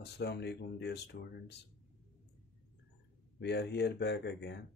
Assalamu alaikum, dear students. We are here back again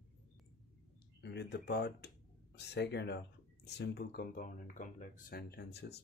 with the part second of simple, compound, and complex sentences.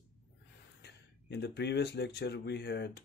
In the previous lecture, we had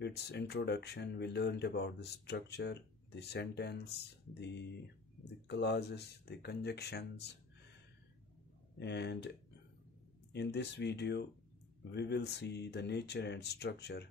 its introduction. We learned about the structure, the sentence, the clauses, the conjunctions, and in this video, we will see the nature and structure,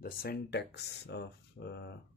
the syntax of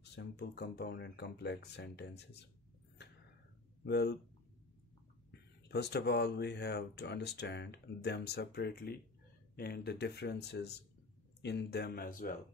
simple, compound, and complex sentences. Well, first of all, we have to understand them separately and the differences in them as well.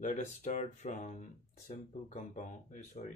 Let us start from simple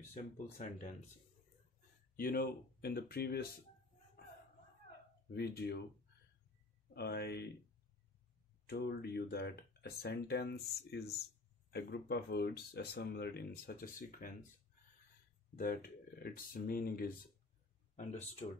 simple sentence. In the previous video, I told you that a sentence is a group of words assembled in such a sequence that its meaning is understood.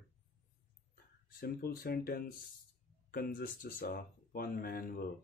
Simple sentence consists of one man verb.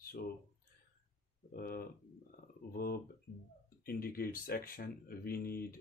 So verb indicates action. We need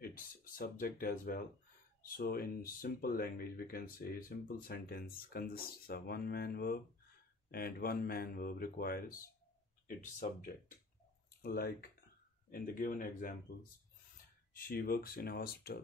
its subject as well. So in simple language, we can say simple sentence consists of one man verb, and one man verb requires its subject. Like in the given examples, she works in a hospital.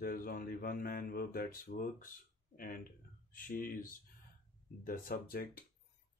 There is only one man verb, that's works, and she is the subject.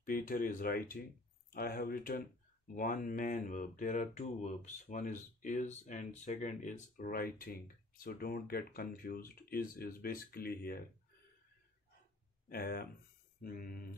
Peter is writing. I have written one man verb. There are two verbs. One is and second is writing. So don't get confused. Is basically here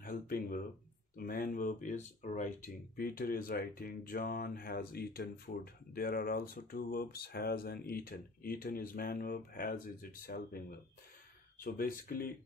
helping verb. The main verb is writing. Peter is writing. John has eaten food. There are also two verbs, has and eaten. Eaten is main verb, has is its helping verb. So basically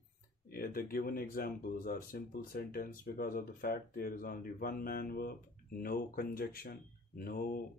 the given examples are simple sentence because of the fact there is only one man verb, no conjunction, no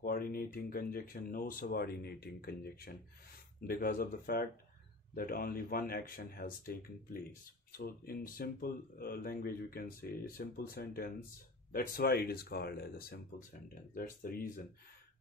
coordinating conjunction, no subordinating conjunction, because of the fact that only one action has taken place. So in simple language, we can say a simple sentence. That's why it is called as a simple sentence. That's the reason,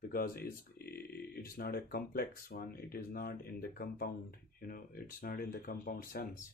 because it's not a complex one. It is not in the compound, it's not in the compound sense.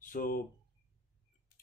So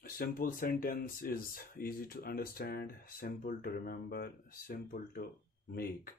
simple sentence is easy to understand, simple to remember, simple to make.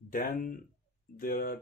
Then there are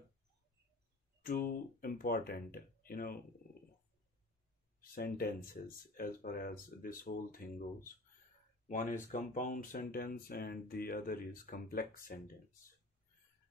two important sentences as far as this whole thing goes. One is compound sentence and the other is complex sentence.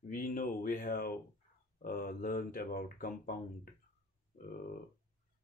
We know, we have learned about compound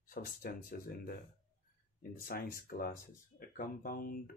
substances in the science classes. A compound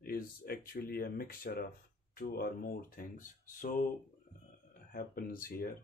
is actually a mixture of two or more things. So happens here.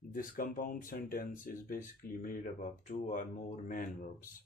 This compound sentence is basically made up of two or more man verbs.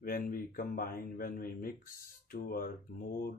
When we combine, when we mix two or more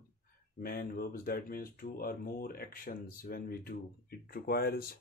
man verbs, that means two or more actions when we do. It requires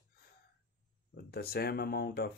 the same amount of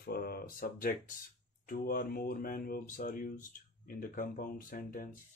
subjects. Two or more man verbs are used in the compound sentence.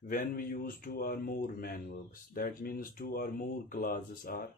When we use two or more man verbs, that means two or more clauses are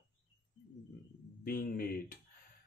being made.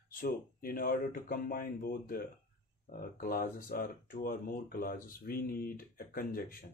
So in order to combine both the clauses or two or more clauses, we need a conjunction.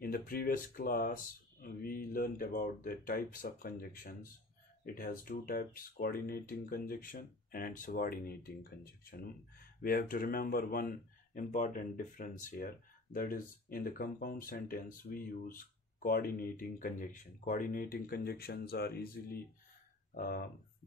In the previous class, we learned about the types of conjunctions. It has two types, coordinating conjunction and subordinating conjunction. We have to remember one important difference here, that is, in the compound sentence we use coordinating conjunction. Coordinating conjunctions are easily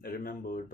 remembered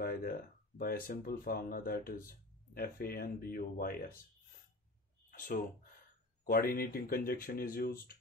by a simple formula, that is FANBOYS. So coordinating conjunction is used.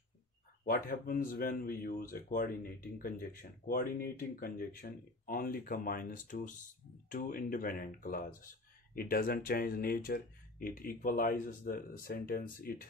What happens when we use a coordinating conjunction? Coordinating conjunction only combines two independent clauses. It doesn't change nature. It equalizes the sentence. It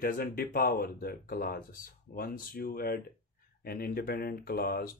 doesn't depower the clauses. Once you add an independent clause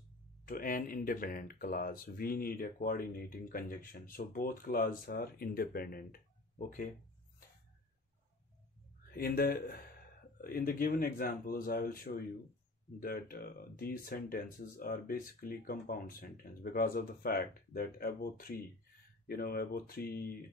to an independent clause, we need a coordinating conjunction. So both clauses are independent. Okay. in the in the given examples I will show you that these sentences are basically compound sentence because of the fact that above three, above three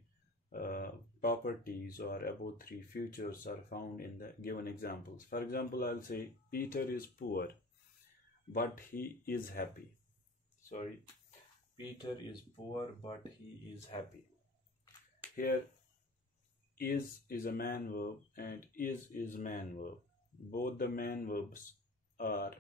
properties or above three features are found in the given examples. For example, I'll say Peter is poor but he is happy. Sorry, Peter is poor but he is happy. Here is a man verb and is man verb. Both the man verbs are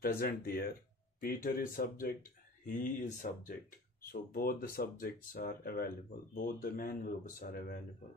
present there. Peter is subject, he is subject. So both the subjects are available, both the man verbs are available.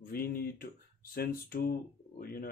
We need to, since two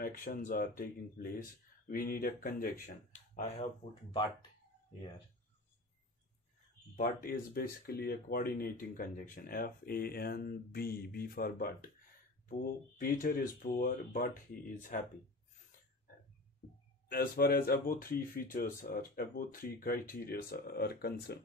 actions are taking place, we need a conjunction. I have put but here. But is basically a coordinating conjunction. FANB, B for but. Peter is poor but he is happy. As far as above three features or above three criteria are concerned,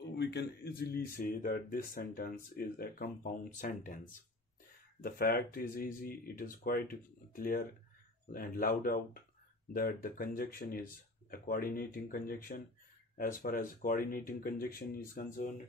we can easily say that this sentence is a compound sentence. The fact is easy, it is quite clear and loud out that the conjunction is a coordinating conjunction. As far as coordinating conjunction is concerned,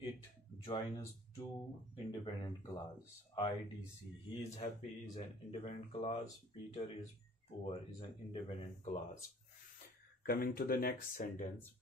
it joins two independent clauses. IDC, he is happy is an independent clause, Peter is poor is an independent clause. Coming to the next sentence,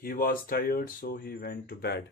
he was tired so he went to bed.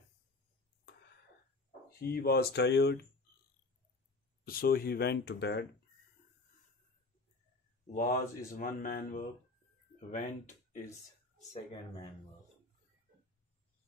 He was tired so he went to bed. Was is one man verb, went is second man verb.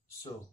So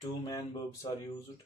two man verbs are used.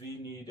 We need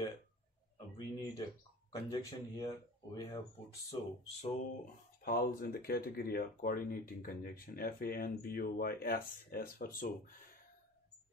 a conjunction here. We have put so. So falls in the category of coordinating conjunction. FANBOYS, S for so.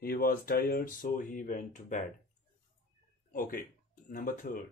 He was tired so he went to bed. Okay, number third.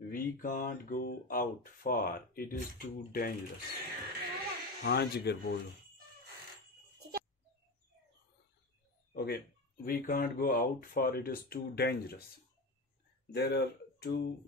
We can't go out far. It is too dangerous. हाँ जिगर बोलो. Okay, we can't go out far. It is too dangerous. There are two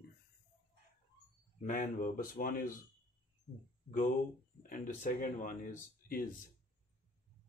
man verbs. One is go and the second one is.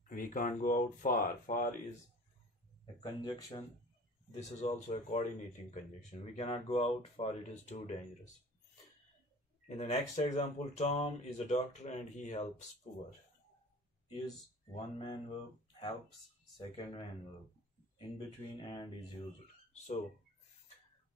We can't go out far. Far is a conjunction. This is also a coordinating conjunction. We cannot go out for it is too dangerous. In the next example, Tom is a doctor and he helps poor. Is one man verb, helps second man verb. In between and is used. So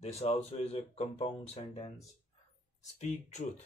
this also is a compound sentence. Speak truth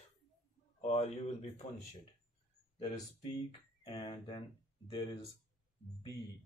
or you will be punished. There is speak and then there is be.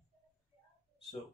So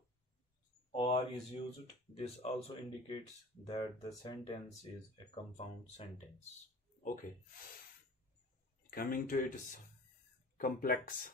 or is used. This also indicates that the sentence is a compound sentence. Okay, coming to its complex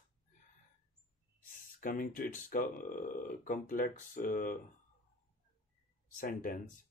sentence,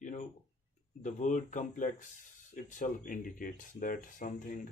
the word complex itself indicates that something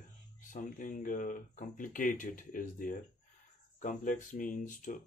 complicated is there. Complex means to.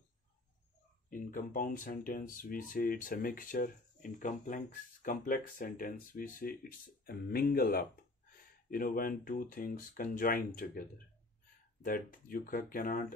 In compound sentence, we say it's a mixture. In complex sentence, we say it's a mingle up. When two things conjoin together, that you cannot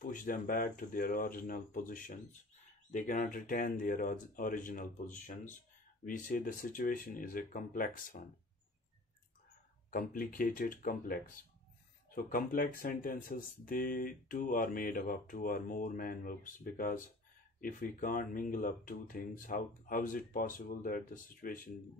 push them back to their original positions. They cannot retain their original positions. We say the situation is a complex one. Complicated, complex. So complex sentences, they too are made up of two or more man verbs, because if we can't mingle up two things, how is it possible that the situation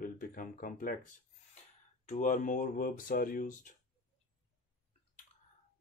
will become complex? Two or more verbs are used.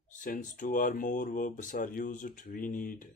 Since two or more verbs are used, we need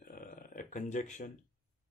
a conjunction.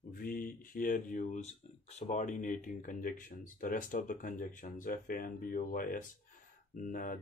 We here use subordinating conjunctions. The rest of the conjunctions, FANBOYS,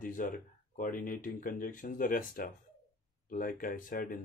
these are coordinating conjunctions. The rest of, like I said in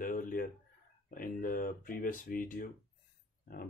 the previous video,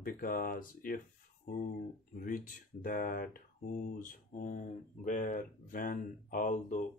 because, if, who, which, that, whose, whom, where, when, although,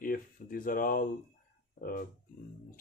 if, these are all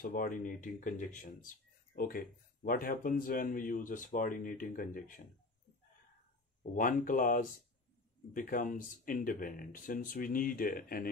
subordinating conjunctions. Okay, What happens when we use a subordinating conjunction? One clause becomes independent, since we need an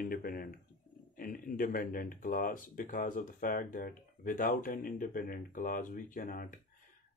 independent clause, because of the fact that without an independent clause we cannot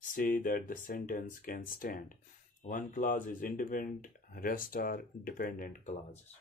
say that the sentence can stand. One clause is independent, rest are dependent clauses.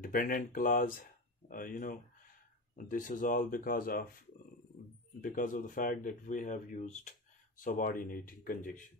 Dependent clause, this is all because of the fact that we have used subordinating conjunction.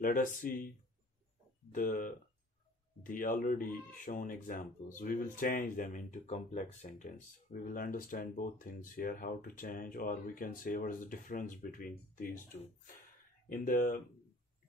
Let us see the already shown examples. We will change them into complex sentence. We will understand both things here, how to change, or we can say what is the difference between these two. In the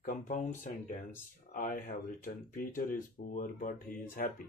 compound sentence, I have written Peter is poor but he is happy.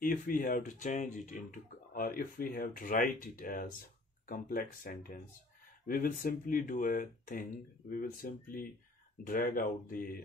If we have to change it into, or if we have to write it as complex sentence, we will simply do a thing. We will simply drag out the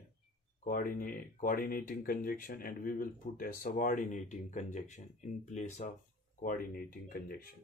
coordinating conjunction and we will put a subordinating conjunction in place of coordinating conjunction.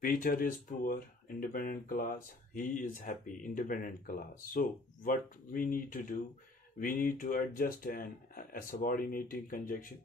Peter is poor, independent clause. He is happy, independent clause. So what we need to do, we need to adjust a subordinating conjunction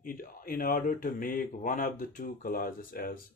in order to make one of the two clauses as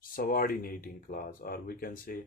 subordinating clause, or we can say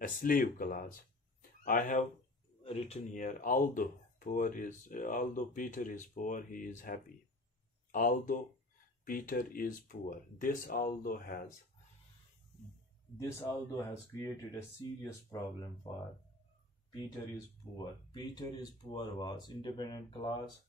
a slave clause. I have written here, although Peter is poor, he is happy. Although Peter is poor, this although has created a serious problem for Peter is poor. Peter is poor was independent clause.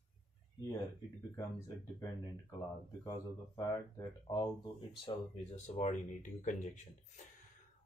Here it becomes a dependent clause because of the fact that although itself is a subordinating conjunction,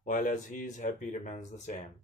while as he is happy remains the same.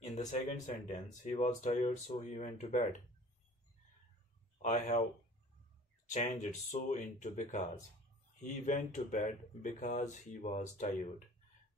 In the second sentence, he was tired so he went to bed. I have changed it so into because. He went to bed because he was tired.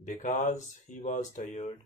Because he was tired,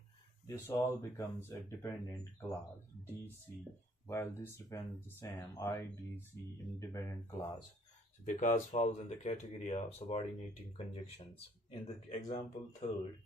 this all becomes a dependent clause, DC, while this remains the same, IDC, independent clause. So because falls in the category of subordinating conjunctions. In the example third,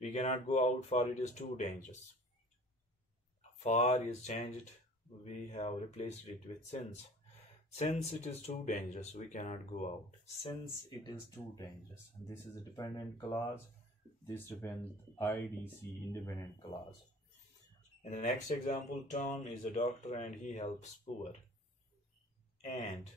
we cannot go out for it is too dangerous. For is changed, we have replaced it with since. Since it is too dangerous, we cannot go out. Since it is too dangerous. And this is a dependent clause. This depends IDC, independent clause. In the next example, Tom is a doctor and he helps poor. And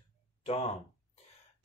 Tom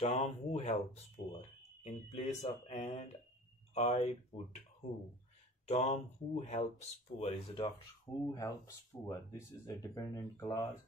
who helps poor. In place of and, I put who. Tom who helps poor is a doctor. Who helps poor. This is a dependent clause.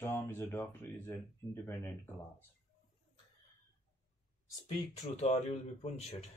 Tom is a doctor is an independent clause. Speak truth or you will be punished.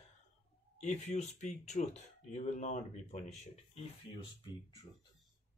If you speak truth, you will not be punished. If you speak truth.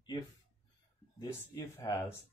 If this if has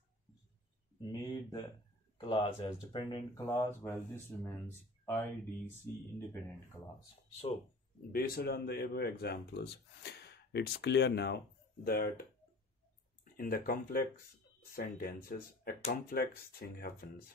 made the clause as dependent clause, while this remains IDC, independent clause. So based on the above examples, it's clear now that in the complex sentences, a complex thing happens.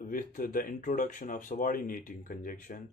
With the introduction of subordinating conjunction,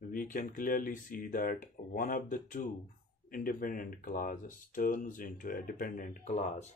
we can clearly see that one of the two independent clauses turns into a dependent clause.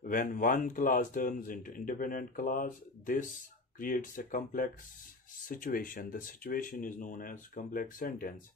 When one clause turns into independent clause, this creates a complex situation. The situation is known as complex sentence.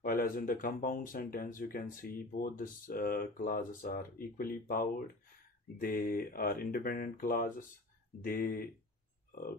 While as in the compound sentence, you can see both these clauses are equally powered. They are independent clauses. They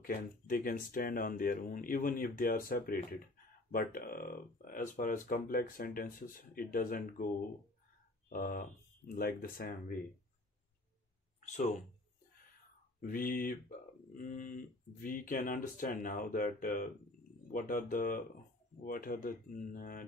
can stand on their own even if they are separated. But as far as complex sentences, it doesn't go like the same way. So we can understand now that what are the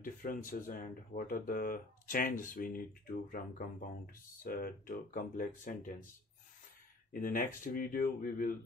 differences and what are the changes we need to do from compound to complex sentence. In the next video, we will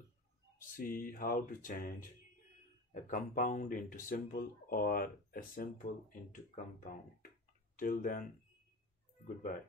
see how to change a compound into simple or a simple into compound. Till then, goodbye.